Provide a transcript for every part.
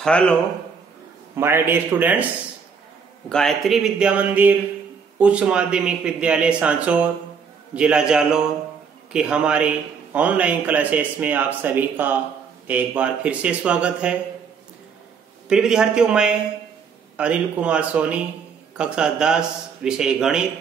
Hello my dear students, Gayatri Vidya Mandir Uchch माध्यमिक विद्यालय सांचौर जिला जालौर के हमारे ऑनलाइन क्लासेस में आप सभी का एक बार फिर से स्वागत है। प्रिय विद्यार्थियों, मैं अनिल कुमार सोनी, कक्षा 10, विषय गणित,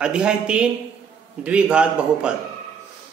अध्याय 3 द्विघात बहुपद,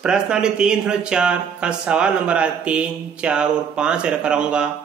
प्रश्नावली 3-4 का सवाल नंबर आज 3, 4 और 5 कराऊंगा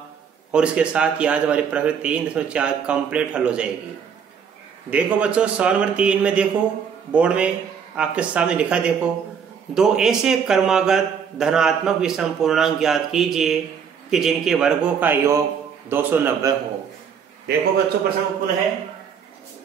और इसके साथ ही आज हमारी प्रश्न 3.4 कंप्लीट हल हो जाएगी। देखो बच्चों, सवाल नंबर 3 में देखो, बोर्ड में आपके सामने लिखा देखो, दो ऐसे क्रमागत धनात्मक विषम पूर्णांक ज्ञात कीजिए कि जिनके वर्गों का योग 290 हो। देखो बच्चों, प्रश्न पुनः है,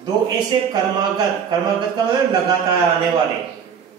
दो ऐसे क्रमागत का मतलब लगातार आने वाले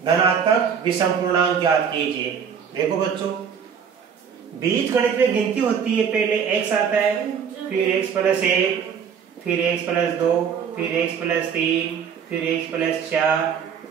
धनात्मक विषम पूर्णांक ज्ञात कीजिए। देखो बच्चों, बीज गणित में गिनती होती है, पहले x आता है, फिर x + 1, फिर x + 2, फिर x + 3, फिर x + 4,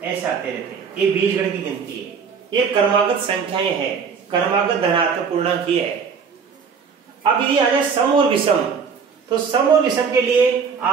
ऐसे आते रहते हैं। ये बीज गणित की गिनती है। ये क्रमागत संख्याएं हैं, क्रमागत धनात्मक पूर्णांक ये है। अब यदि आ जाए सम और विषम, तो सम और विषम के लिए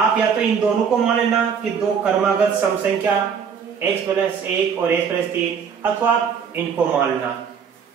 आप या तो इन दोनों को मान लेना कि दो क्रमागत सम संख्या x + 1 और x + 3, अथवा आप इनको मान लेना।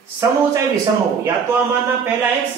सम हो चाहे विषम हो, या तो आप मानना पहला x,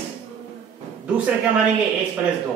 दूसरा क्या मानेंगे x + 2।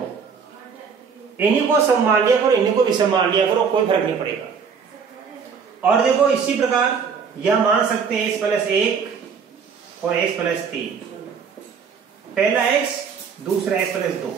इन्हीं को सम मान लिया करो, इन्हीं को विषम मान लिया करो, कोई फर्क नहीं पड़ेगा। और देखो, इसी प्रकार यह मान सकते हैं x + 1 और x + 3, पहला x, दूसरा x + 2।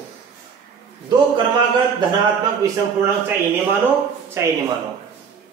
दो क्रमागत धनात्मक विषम पूर्णांक, चाहे इन्हें मानो चाहे इन्हें मानो,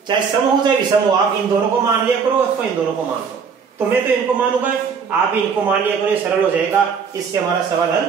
चाहे सम हो चाहे विषम हो, आप इन दोनों को मान लिया करो अथवा इन दोनों को मान लो। तो मैं तो इनको मानूंगा, आप भी इनको मान लिया करो, ये सरल हो जाएगा, इससे हमारा सवाल हल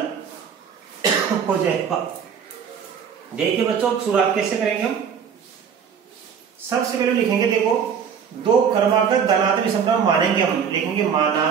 हो जाएगा। देखिए बच्चों, शुरुआत कैसे करेंगे हम। सबसे पहले लिखेंगे, देखो, दो क्रमागत धनात्मक विषम पूर्णांक मानेंगे हम, लिखेंगे माना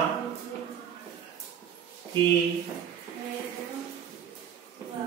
कि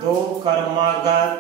दो क्रमागत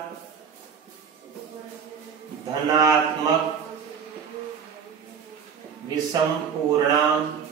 धनात्मक विषम पूर्णांक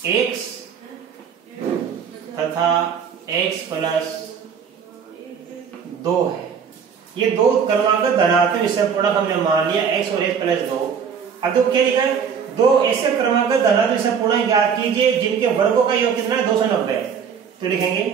x तथा x + 2 है। ये दो क्रमागत धनात्मक विषम पूर्णांक हमने मान लिया, x और x + 2। अब देखो क्या लिखा है, दो ऐसे क्रमागत धनात्मक विषम पूर्णांक ज्ञात कीजिए जिनके वर्गों का योग कितना है, 290। तो लिखेंगे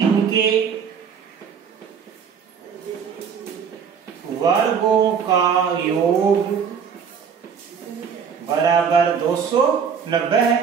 इनके वर्गों का योग बराबर 290 है।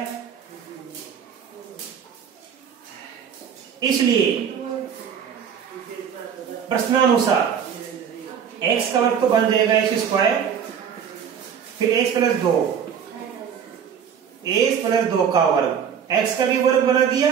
इसलिए प्रश्नानुसार x का वर्ग तो बन जाएगा x², फिर x + 2, x + 2 का वर्ग, x का भी वर्ग बना दिया,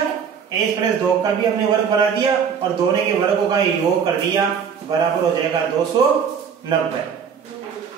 x + 2 का भी हमने वर्ग बना दिया, और दोनों के वर्गों का योग कर दिया, बराबर हो जाएगा 290।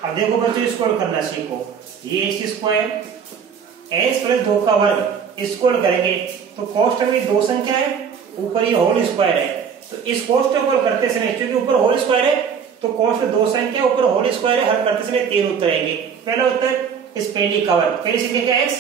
अब देखो बच्चों, स्क्वायर करना सीखो। ये x², x + 2 का वर्ग स्क्वायर करेंगे तो कोष्ठक में दो संख्या है, ऊपर ये होल स्क्वायर है, तो इस कोष्ठक को करते समय, क्योंकि ऊपर होल स्क्वायर है तो कोष्ठक दो संख्या, ऊपर होल स्क्वायर है, हल करते समय 3 उत्तर आएंगे। पहला उत्तर इस पहली का वर्ग, पहली संख्या क्या x,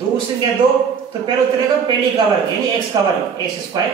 दूसरी संख्या 2, तो पहला उत्तर आएगा पहली का वर्ग यानी x का वर्ग, x²।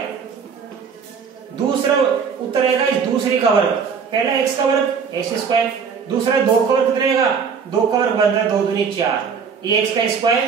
दूसरा उत्तर आएगा इस दूसरी का वर्ग, पहला x का वर्ग x², दूसरा 2 का वर्ग कितना आएगा, 2 का वर्ग बन रहा है 2 दूनी 4, ये x का स्क्वायर,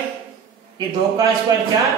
ये 2 का स्क्वायर 4।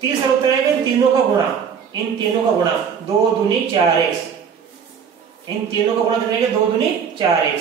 तीसरा उत्तर आएगा इन तीनों का गुणा, इन तीनों का गुणा 2 दूनी 4x, इन तीनों का गुणा कितना आएगा, 2 दूनी 4x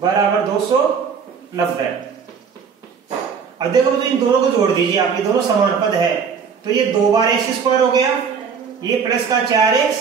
बराबर 290। अब देखो तो इन दोनों को जोड़ दीजिए आप, ये दोनों समान पद है, तो ये 2 बार x² हो गया, ये प्लस का 4x,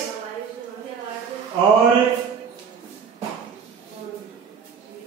और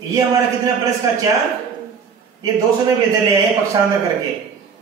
ये हमारा कितना प्लस का 4, ये 290 इधर ले आए पक्षांतर करके,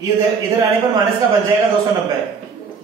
ये इधर आने पर माइनस का बन जाएगा 290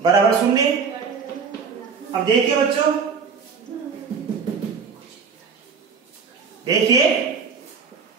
बराबर 0। अब देखिए बच्चों, देखिए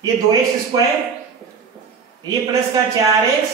ये 2x², ये प्लस का 4x,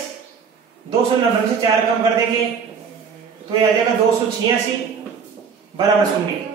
290 से 4 कम कर देंगे तो ये आ जाएगा 286 बराबर 0।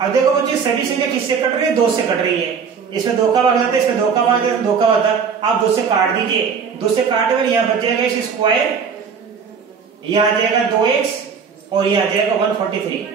अब देखो बच्चे, सभी संख्या किससे कट रही है, 2 से कट रही है, इसमें 2 का भाग जाता है, इसमें 2 का भाग जाता है, 2 का भाग जाता है। आप 2 से काट दीजिए, 2 से काटने पर यहाँ बच जाएगा x स्क्वायर, यहाँ आ जाएगा 2x और यहाँ आ जाएगा 143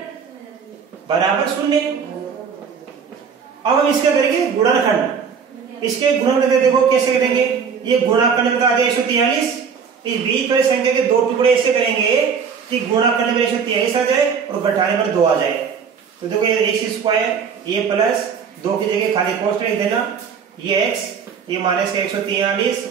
बराबर 0। अब हम इसका करेंगे गुणनखंड। इसके गुणनखंड देखो कैसे करेंगे, ये गुणा करने में आ जाए 143, इस बीच वाली संख्या के 2 टुकड़े ऐसे करेंगे कि गुणा करने में 143 आ जाए और घटाने पर 2 आ जाए। तो देखो ये x स्क्वायर, ये प्लस 2 की जगह खाली कॉस्ट लिख देना, ये x, ये माइनस 143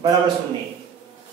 बराबर 0।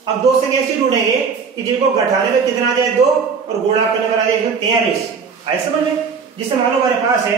अब 2 से कैसे ढूंढेंगे कि जिनको घटाने में कितना आ जाए 2 और गुणा करने पर आ जाए 143, आए समझ में। जिससे मान लो हमारे पास है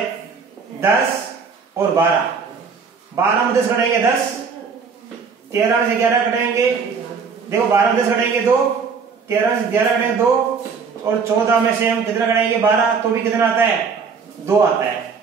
10 और 12, 12 में 10 घटाएंगे 10, 13 में से 11 घटाएंगे, देखो 12 में 10 घटाएंगे 2, 13 में से 11 घटाएंगे 2 और 14 में से हम कितना घटाएंगे 12, तो भी कितना आता है 2 आता है,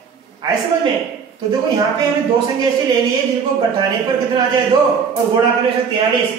आए समझ में। तो देखो यहाँ पे हमें 2 संख्या ऐसी लेनी है जिनको घटाने पर कितना आ जाए 2 और गुणा करने से 43।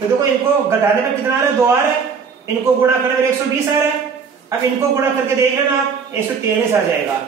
तो देखो इनको घटाने पर कितना आ रहा है 2 आ रहा है, इनको गुणा करने पर 120 आ रहा है। अब इनको गुणा करके देख लेना आप, 143 आ जाएगा।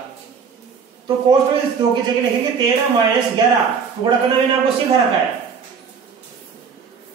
तो कोष्ठ में 2 की जगह लिखेंगे 13 माइनस 11, गुणा करना मैंने आपको सीखा रखा है।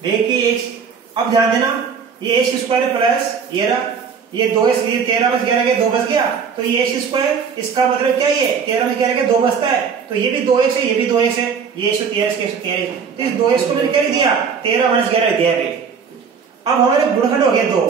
देखिए अब ध्यान देना, ये एक्स स्क्वायर प्लस ये 2x, ये 13 में 11 के 2 बच गया, तो ये एक्स स्क्वायर, इसका मतलब क्या है 13 में 11 के 2 बचता है, तो ये भी 2x है, ये भी 2x है, ये 143 के 143, तो इस 2x को मैंने क्या दिया 13 माइनस 11 दिया है। अब हमारे गुणनखंड हो गया 2,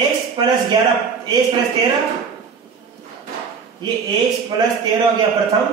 x प्लस 11, x प्लस 13, ये x प्लस 13 हो गया प्रथम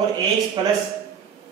और x प्लस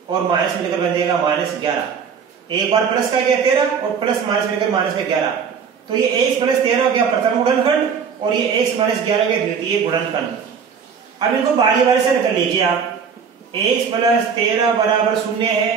और माइनस मिलकर बन जाएगा माइनस 11। एक बार प्लस का गया 13 और प्लस माइनस मिलकर माइनस का 11, तो ये x प्लस 13 हो गया प्रथम गुणनखंड और ये x माइनस 11 हो गया द्वितीय गुणनखंड। अब इनको बारी बारी से कर लीजिए आप, x प्लस 13 बराबर 0 है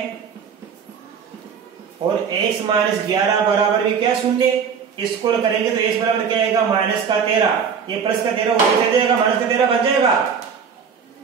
और x माइनस 11 बराबर भी क्या 0। इसको करेंगे तो x बराबर क्या आएगा माइनस का 13, ये प्लस का 13 ऊपर चल जाएगा, माइनस का 13 बन जाएगा।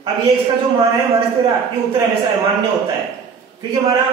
अब ये इसका जो मान है माइनस 13, ये उत्तर हमेशा अमान्य होता है क्योंकि हमारा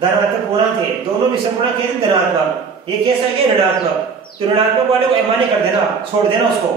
धनात्मक पूर्णांक थे, दोनों विषम पूर्णांक थे धनात्मक, ये कैसा है ऋणात्मक, तो ऋणात्मक वाले को अमान्य कर देना, छोड़ देना उसको,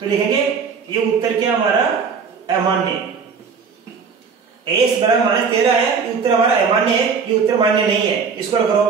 तो लिखेंगे ये उत्तर क्या हमारा अमान्य। x बराबर माइनस 13 है, ये उत्तर हमारा अमान्य है, ये उत्तर मान्य नहीं है। इसको करो,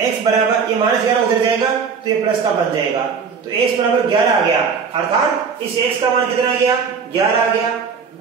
x बराबर ये माइनस 11 उधर जाएगा तो ये प्लस का बन जाएगा, तो x बराबर 11 आ गया, अर्थात इस x का मान कितना आ गया 11 आ गया।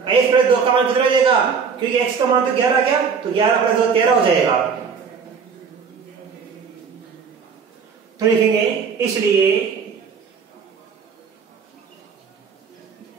x प्लस 2 का मान कितना हो जाएगा, क्योंकि x का मान तो 11 आ गया, तो 11 प्लस 2 13 हो जाएगा। तो लिखेंगे इसलिए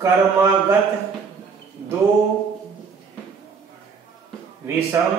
क्रमागत 2 विषम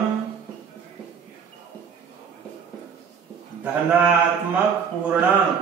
धनात्मक पूर्णांक,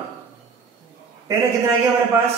पहले कितना आ गया हमारे पास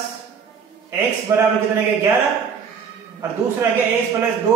x बराबर कितना आ गया 11 और दूसरा आ गया x प्लस 2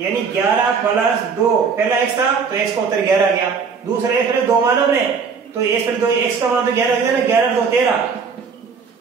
यानी 11 प्लस 2, पहला x था तो x का उत्तर 11 आ गया, दूसरा x प्लस 2 माना हमने तो x प्लस 2 x का मान तो 11 आ गया ना, 11 2 13,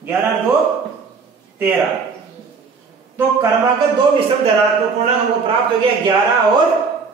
11 2 13, तो क्रमागत 2 विषम धनात्मक पूर्णांक हमको प्राप्त हो गया 11 और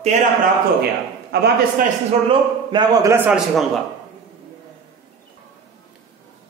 13 प्राप्त हो गया। अब आप इसका स्क्रीनशॉट लो, मैं आपको अगला सवाल सिखाऊंगा।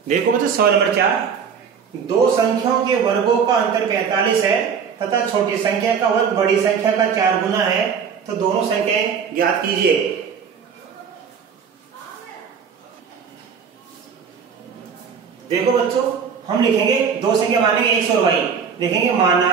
देखो बच्चों सवाल नंबर 4, 2 संख्याओं के वर्गों का अंतर 45 है तथा छोटी संख्या का वर्ग बड़ी संख्या का 4 गुना है, तो दोनों संख्याएं ज्ञात कीजिए। देखो बच्चों हम लिखेंगे 2 संख्या मानेंगे x और y, लिखेंगे माना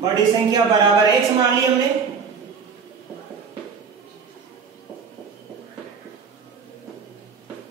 बड़ी संख्या बराबर x मान ली हमने,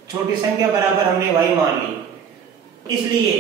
छोटी संख्या बराबर हमने y मान ली। इसलिए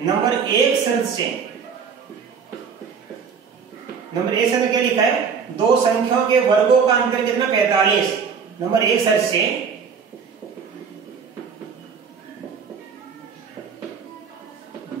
नंबर 1 शर्त से, नंबर 1 शर्त क्या लिखा है 2 संख्याओं के वर्गों का अंतर कितना 45, नंबर 1 शर्त से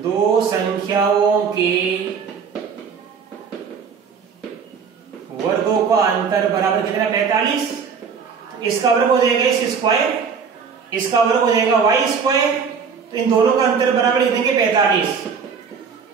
2 संख्याओं के वर्गों का अंतर बराबर कितना 45, इसका वर्ग हो जाएगा x स्क्वायर, इसका वर्ग हो जाएगा y स्क्वायर, तो इन दोनों का अंतर बराबर लिख देंगे 45,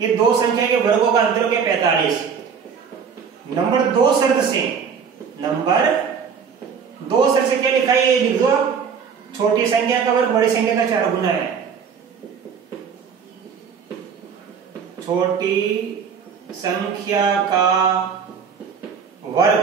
ये 2 संख्या के वर्गों का अंतर हो गया 45। नंबर 2 शर्त से, नंबर 2 शर्त से क्या लिखा है ये लिख दो आप, छोटी संख्या का वर्ग बड़ी संख्या का 4 गुना है, छोटी संख्या का वर्ग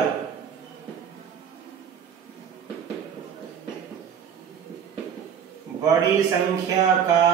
बड़ी संख्या का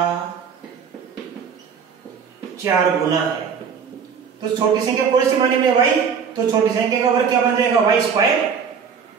4 गुना है। तो छोटी संख्या कौन सी माने में y, तो छोटी संख्या का वर्ग क्या बन जाएगा y स्क्वायर,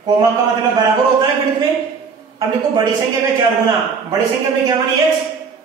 कोमा का मतलब बराबर होता है गणित में। अब देखो बड़ी संख्या का 4 गुना, बड़ी संख्या में क्या मानी x,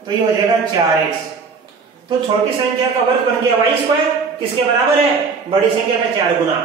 तो ये हो जाएगा 4x। तो छोटी संख्या का वर्ग बन गया y स्क्वायर, किसके बराबर है, बड़ी संख्या का 4 गुना।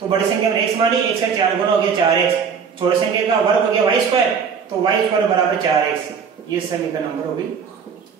तो बड़ी संख्या में x मानी, x का 4 गुना हो गया 4x, छोटी संख्या का वर्ग हो गया y स्क्वायर, तो y स्क्वायर बराबर 4x। ये समीकरण नंबर होगी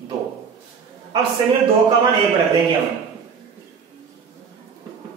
2। अब समीकरण 2 का मान 1 रख देंगे हम।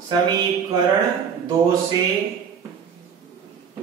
समीकरण 2 से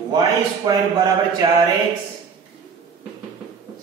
y स्क्वायर बराबर 4x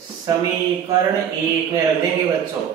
समीकरण 1 में रख देंगे बच्चों।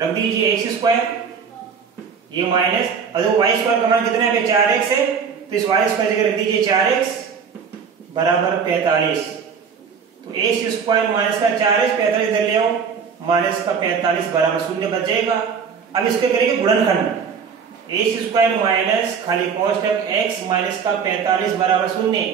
रख दीजिए x स्क्वायर, ये माइनस, और y स्क्वायर का मान कितना है 4x है, तो इस y स्क्वायर जगह रख दीजिए 4x बराबर 45। तो x स्क्वायर माइनस का 4x 45 इधर ले आओ, माइनस का 45 बराबर 0 बच जाएगा। अब इसके करेंगे गुणनखंड, x स्क्वायर माइनस खाली कोष्टक x माइनस का 45 बराबर 0।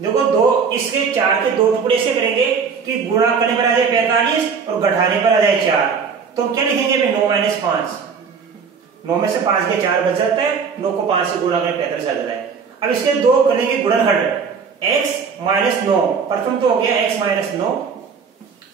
देखो दो, इसके 4 के 2 टुकड़े से करेंगे कि गुणा करने पर आ जाए 45 और घटाने पर आ जाए 4। तो क्या लिखेंगे 9 माइनस 5, 9 में से 5 के 4 बच जाता है, 9 को 5 से गुणा करें 45 आ जाता है। अब इसके 2 करेंगे गुणनखंड, x माइनस 9, प्रथम तो हो गया x माइनस 9,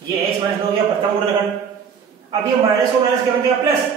ये x माइनस 9 हो गया प्रथम गुणनखंड। अब ये माइनस को माइनस क्या बन गया प्लस,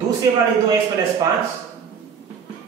दूसरे वाली 2x प्लस 5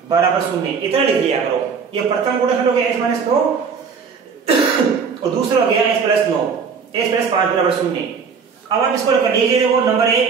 बराबर 0, इतना लिख लिया करो। ये प्रथम गुणनखंड हो गया x माइनस 9 और दूसरा हो गया x प्लस 9, x प्लस 5 बराबर 0। अब आप इसको कर लीजिए, देखो नंबर 1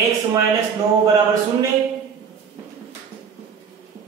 x माइनस 9 बराबर 0,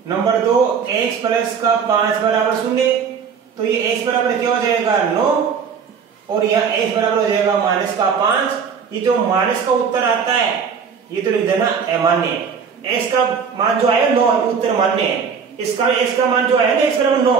नंबर 2 x प्लस का 5 बराबर 0। तो ये x बराबर क्या हो जाएगा 9 और यहाँ x बराबर हो जाएगा माइनस का 5। ये जो माइनस का उत्तर आता है ये तो लिख देना अमान्य, x का मान जो आया 9 उत्तर मान्य है, इसका x का मान जो आया ना x बराबर 9,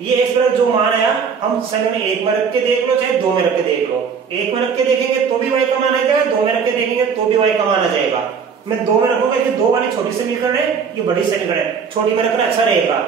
ये x बराबर जो मान आया हम समीकरण 1 में रख के देख लो चाहे 2 में रख के देख लो। 1 में रख के देखेंगे तो भी y का मान आ जाएगा, 2 में रख के देखेंगे तो भी y का मान आ जाएगा। मैं 2 में रखूंगा कि 2 वाली छोटी समीकरण है, ये बड़ी समीकरण है, छोटी में रखना अच्छा रहेगा।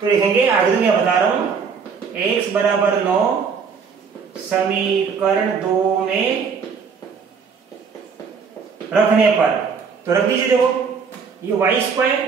तो लिखेंगे आगे मैं बता रहा हूं x बराबर 9 समीकरण 2 में रखने पर, तो रख दीजिए। देखो ये y स्क्वायर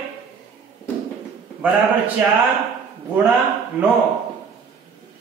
बराबर 4 गुणा 9,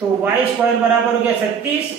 तो y स्क्वायर बराबर हो गया 36,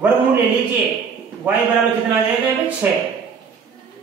वर्गमूल ले लीजिए, y बराबर कितना आ जाएगा 6।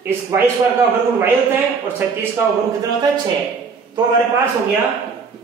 इस y स्क्वायर का वर्गमूल y होता है और 36 का वर्गमूल कितना होता है 6। तो हमारे पास हो गया,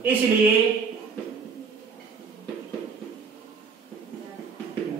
इसलिए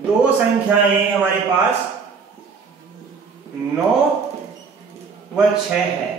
दो संख्याएं हमारे पास 9 व 6 है।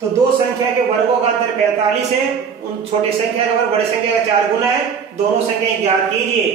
तो दो संख्या के वर्गों का अंतर 45 है, उन छोटी संख्या का वर्ग बड़ी संख्या का 4 गुना है, दोनों संख्याएं ज्ञात कीजिए।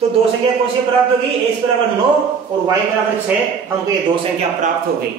तो दो संख्या कौन सी प्राप्त होगी, x बराबर 9 और y बराबर 6, हमको ये दो संख्या प्राप्त हो गई।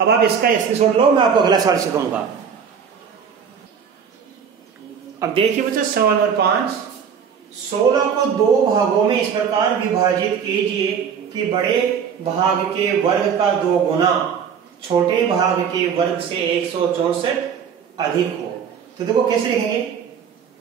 अब आप इसका स्क्रीनशॉट लो, मैं आपको अगला सवाल सिखाऊंगा। अब देखिए बच्चों सवाल नंबर 5, 16 को 2 भागों में इस प्रकार विभाजित कीजिए कि बड़े भाग के वर्ग का 2 गुना छोटे भाग के वर्ग से 164 अधिक हो। तो देखो कैसे लिखेंगे,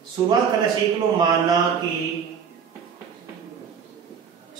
शुरुआत करना सीख लो। माना कि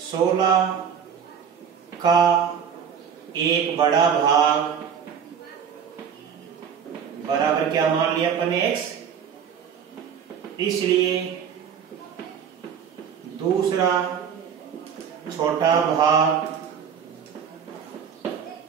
16 का एक बड़ा भाग बराबर क्या मान लिया अपन ने x, इसलिए दूसरा छोटा भाग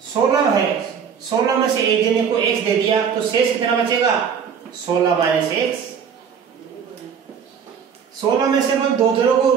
16 है, 16 में से एक जने को x दे दिया तो शेष कितना बचेगा 16 माइनस x। 16 में से अपन दो जनों को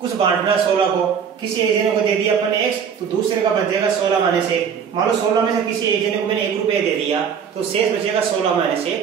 कुछ बांटना, 16 को किसी एक जने को दे दिया अपन x, तो दूसरे का बच जाएगा 16 माइनस 1। मान लो 16 में से किसी एक जने को मैंने 1 रुपया दे दिया तो शेष बचेगा 16 माइनस 1।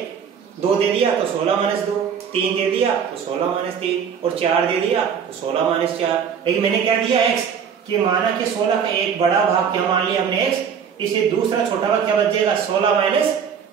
2 दे दिया तो 16 माइनस 2, 3 दे दिया तो 16 माइनस 3 और 4 दे दिया तो 16 माइनस 4। लेकिन मैंने क्या दिया x, कि माना कि 16 का एक बड़ा भाग क्या मान लिया हमने x, इसे दूसरा छोटा भाग क्या बच जाएगा 16 माइनस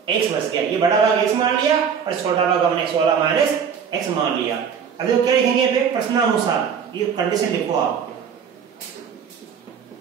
x बच गया। ये बड़ा भाग x मान लिया और छोटा भाग हमने 16 माइनस x मान लिया। अब देखो क्या लिखेंगे पे प्रश्नानुसार, ये कंडीशन लिखो आप।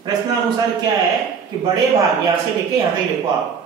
प्रश्नानुसार क्या है कि बड़े भाग, यहां से लेके यहां तक लिखो आप,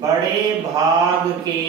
बड़े भाग के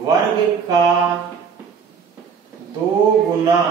वर्ग का 2 गुना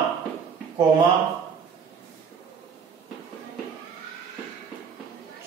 कोमा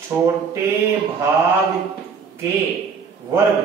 छोटे भाग के वर्ग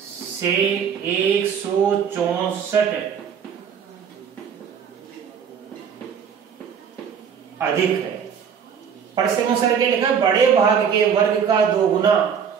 से 164 अधिक है। प्रश्न क्या लिखा? बड़े भाग के वर्ग का 2 गुना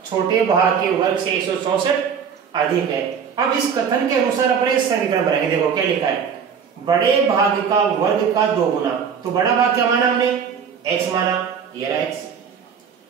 छोटे भाग के वर्ग से 164 अधिक है। अब इस कथन के अनुसार अपने समीकरण बनाएंगे। देखो क्या लिखा है, बड़े भाग का वर्ग का 2 गुना, तो बड़ा भाग क्या माना हमने? x माना, ये रहा x।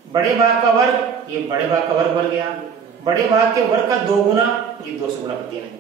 बड़े भाग का वर्ग, ये बड़े भाग का वर्ग बन गया। बड़े भाग के वर्ग का 2 गुना, ये 2 से गुणा कर दिया मैंने।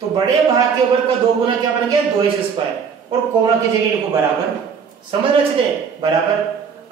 तो बड़े भाग के वर्ग का 2 गुना क्या बन गया? 2x स्क्वायर, और कोमा की जगह लिखो बराबर। समझ रहे अच्छे? बराबर।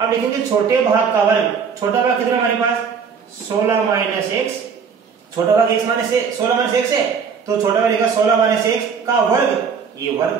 अब लिखेंगे छोटे भाग का वर्ग। छोटा भाग कितना हमारे पास? 16 माइनस x। छोटा भाग x माइनस 16 माइनस x है, तो छोटा भाग लिखा 16 माइनस x का वर्ग, ये वर्ग।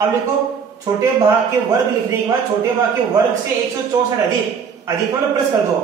अब लिखो छोटे भाग के वर्ग लिखने के बाद छोटे भाग के वर्ग से 164 अधिक, अधिक मतलब प्लस कर दो।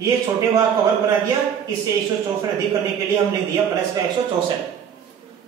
ये छोटे भाग का वर्ग बना दिया, इससे 164 अधिक करने के लिए हमने दिया प्लस का 164।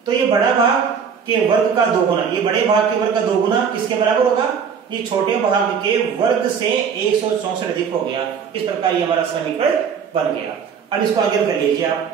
तो ये बड़ा भाग के वर्ग का 2 गुना, ये बड़े भाग के वर्ग का 2 गुना किसके बराबर होगा? ये छोटे भाग के वर्ग से 164 अधिक हो गया। इस प्रकार ये हमारा समीकरण बन गया। अब इसको आगे कर लीजिए आप।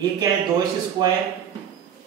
ये क्या है? 2x स्क्वायर,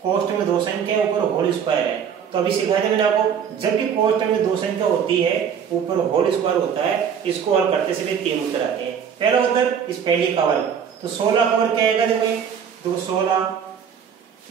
कोष्ठ में 2 संख्या ऊपर होल स्क्वायर है। तो अभी सिखाया था मैंने आपको, जब भी कोष्ठ में 2 संख्या होती है ऊपर होल स्क्वायर होता है, इसको हल करते से 3 उत्तर आते हैं। पहला उत्तर इस पहली का वर्ग, तो 16 का वर्ग क्या आएगा? देखो 16,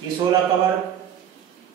ये 16 का वर्ग।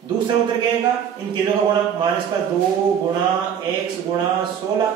दूसरा उत्तर क्या आएगा? इन तीनों का गुणा, माइनस का 2 गुणा x गुणा 16।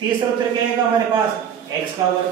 तीसरा उत्तर क्या आएगा हमारे पास? x का वर्ग।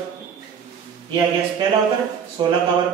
ये आ गया पहला उत्तर 16 का वर्ग।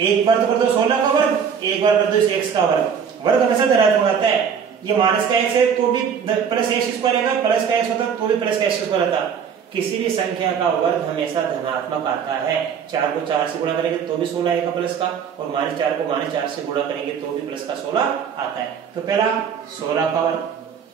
एक बार तो कर दो 16 का वर्ग, एक बार कर दो इस x का वर्ग। वर्ग हमेशा धनात्मक आता है। ये माइनस का x है तो भी प्लस x स्क्वायर आएगा, प्लस का x होता तो भी प्लस का x स्क्वायर आता। किसी भी संख्या का वर्ग हमेशा धनात्मक आता है। 4 को 4 से गुणा करेंगे तो भी 16 आएगा प्लस का, और -4 को -4 से गुणा करेंगे तो भी प्लस का 16 आता है। तो पहला 16 का वर्ग,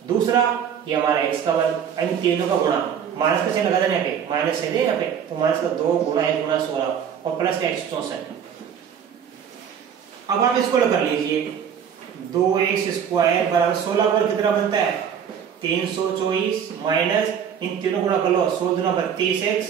दूसरा ये हमारा x का वर्ग। इन तीनों का गुणा, माइनस का चिन्ह लगा देना, यहाँ पे माइनस से दे यहाँ पे, तो माइनस का 2 गुणा 1 गुणा 16 और प्लस का 164। अब आप इसको कर लीजिए, 2x स्क्वायर बराबर 16 वर्ग कितना बनता है? 324 माइनस इन तीनों गुणा कर लो, 16 दूना 32x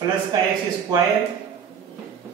प्लस का x स्क्वायर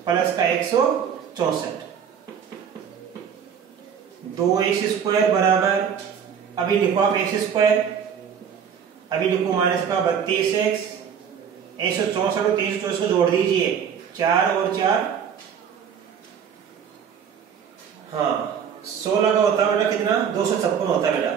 प्लस का 164। 2x स्क्वायर बराबर, अभी लिखो आप x स्क्वायर, अभी लिखो माइनस का 32x, 164 और 324 को जोड़ दीजिए, 4 और 4, हाँ 16 का होता है बेटा कितना? 256 होता है बेटा।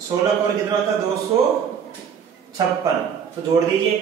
16 का और कितना होता है? 256। तो जोड़ दीजिए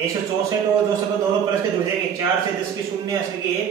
164 और 256 दोनों प्लस के जुड़ जाएंगे। 4 से 10 की 0 असर की 1,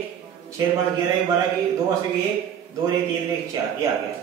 6 5 11 12 की 2 असर की 1, 2 3 1 4, ये आ गया।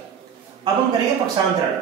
अब हम करेंगे पक्षांतरण।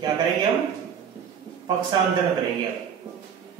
क्या करेंगे हम? पक्षांतरण करेंगे। अब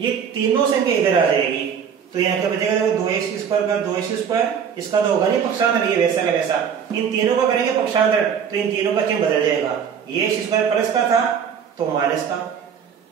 ये तीनों संख्या इधर आ जाएगी, तो यहाँ क्या बचेगा? देखो 2x स्क्वायर का 2x स्क्वायर, इसका तो होगा नहीं पक्षांतर, ये वैसा का वैसा। इन तीनों का करेंगे पक्षांतर, तो इन तीनों का चिन्ह बदल जाएगा। ये x स्क्वायर प्लस का था तो माइनस का,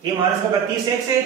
ये माइनस का 32x है,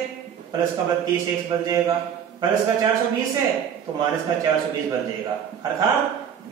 प्लस का 32x बन जाएगा, प्लस का 420 है तो माइनस का 420 बन जाएगा। अर्थात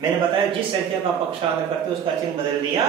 मैंने बताया जिस संख्या का पक्षांतर करते हैं उसका चिन्ह बदल दिया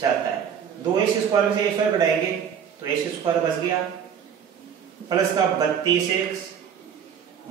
जाता है। 2x स्क्वायर से x स्क्वायर बढ़ाएंगे तो x स्क्वायर बच गया, प्लस का 32x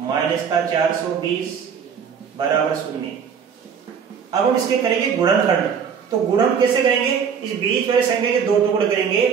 माइनस का 420 बराबर 0। अब हम इसके करेंगे गुणनखंड। तो गुणन कैसे करेंगे? इस बीच वाले संख्या के 2 टुकड़े करेंगे,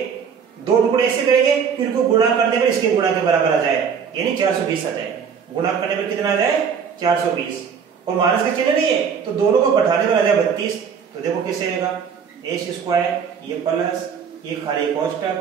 2 टुकड़े ऐसे करेंगे कि इनको गुणा करने पर इसके गुणा के बराबर आ जाए, यानी 420 आ जाए। गुणा करने पर कितना आ जाए? 420, और माइनस का चिन्ह नहीं है तो दोनों को बढ़ाने पर आ जाए 32। तो देखो कैसे आएगा? x स्क्वायर, ये प्लस, ये खाली कोष्टक,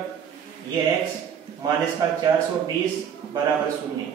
ये x माइनस का 420 बराबर 0।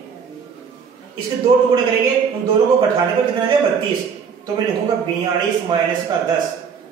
इसके 2 टुकड़े करेंगे, उन दोनों को घटाने पर कितना आ जाए? 32। तो मैं लिखूंगा 42 माइनस का 10।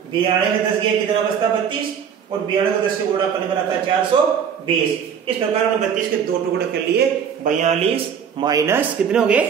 42 में 10 गया कितना बचता? 32, और 42 को 10 से गुणा करने पर आता है 420। इस प्रकार हमने 32 के 2 टुकड़े कर लिए। 42 माइनस कितने हो गए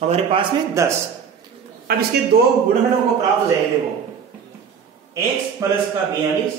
हमारे पास में? 10। अब इसके 2 गुणनखंडों को प्राप्त हो जाएंगे। देखो x प्लस का 42,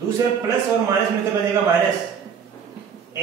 दूसरे प्लस और माइनस में बनेगा माइनस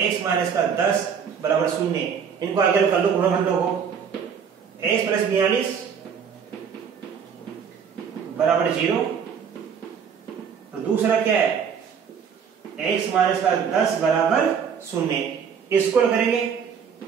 x माइनस का 10 बराबर 0। इनको आगे कर लो गुणनखंडों को। x प्लस 42 बराबर 0, तो दूसरा क्या है x माइनस का 10 बराबर 0। इसको करेंगे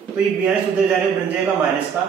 तो ये 42 उधर जाने बन जाएगा माइनस का,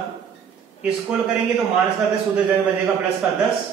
इसको करेंगे तो माइनस का 10 उधर जाने बन जाएगा प्लस का 10।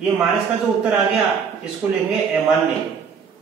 ये माइनस का जो उत्तर आ गया इसको लेंगे अमान्य,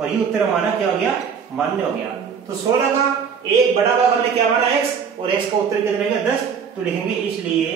और ये उत्तर हमारा क्या हो गया मान्य हो गया। तो 16 का एक बड़ा भाग हमने क्या माना x, और x का उत्तर कितना रहेगा 10, तो लिखेंगे इसलिए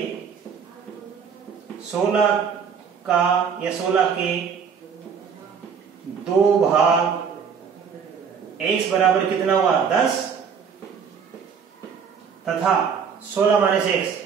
16 का या 16 के 2 भाग x बराबर कितना हुआ 10, तथा 16 माइनस x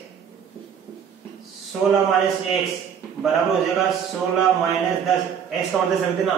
बराबर हो जाएगा 16 माइनस 10, x का मतलब समझ देना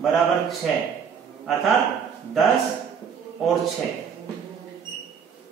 बराबर 6, अर्थात 10 और 6।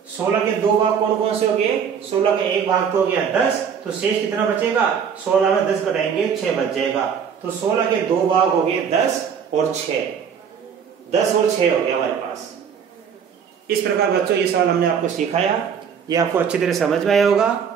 16 के 2 भाग कौन कौन से हो गए, 16 का एक भाग तो हो गया 10, तो शेष कितना बचेगा 16 में 10 घटाएंगे 6 बच जाएगा। तो 16 के 2 भाग हो गए 10 और 6, 10 और 6 हो गया हमारे पास। इस प्रकार बच्चों ये सवाल हमने आपको सिखाया, ये आपको अच्छी तरह समझ में आया होगा।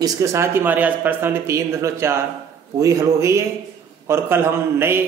इसके साथ ही हमारे आज प्रश्नावली 3.4 पूरी हल हो गई है, और कल हम नए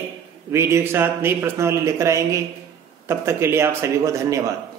वीडियो के साथ नई प्रश्नावली लेकर आएंगे। तब तक के लिए आप सभी को धन्यवाद।